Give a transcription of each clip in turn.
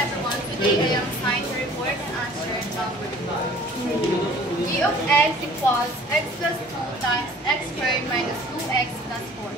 everyone. Today I am assigned to report and answer number 2. G of x equals x plus 2 times x squared minus 2x plus 4.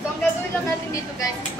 So ang gagawin lang natin dito guys is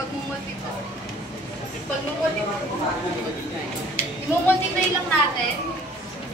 i-multiply lang natin.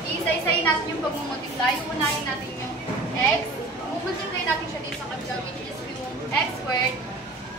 Iisa-isayin natin yung pag-multiply. Unahin natin yung x. I-multiply natin siya dito sa kabila, which is yung x squared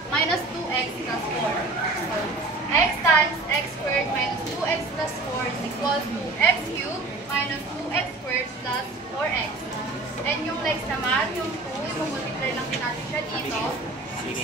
minus 2x plus 4. So, x times x squared minus 2x plus 4 is equal to x cubed minus 2x squared plus 4x. And yung legs naman, yung 2, i-multiply lang din natin siya dito. 2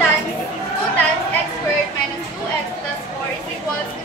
times x squared minus 2x plus 4 is equal to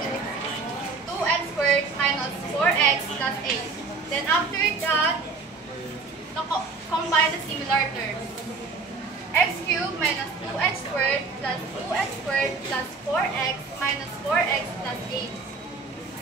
2x squared minus 4x plus 8. Then after that, combine the similar terms. X cubed minus 2x squared plus 2x squared plus 4x minus 4x plus 8.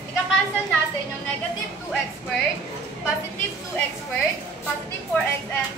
Ika-cancel natin yung negative 2x squared, positive 2x squared, positive 4x, and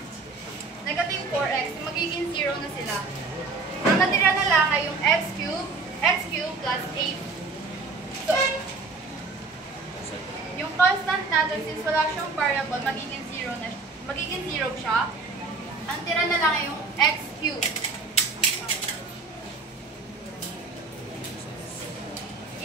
negative 4x. Magiging 0 na sila. Ang natira na lang ay yung x cubed plus 8. So, yung constant natin, since wala siyang variable, magiging 0 siya. Ang tira na lang ay yung x cubed.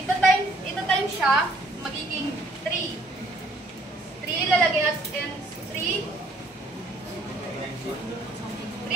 Ito times siya, magiging 3. 3 lalagay natin 3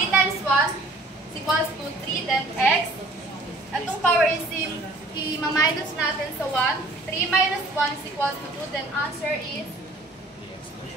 times 1 is equals to 3, then x. Itong power is i-minus natin sa 1. 3 minus 1 is equals to 2, then answer is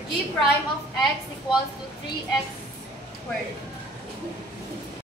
g prime of x equals to 3x squared.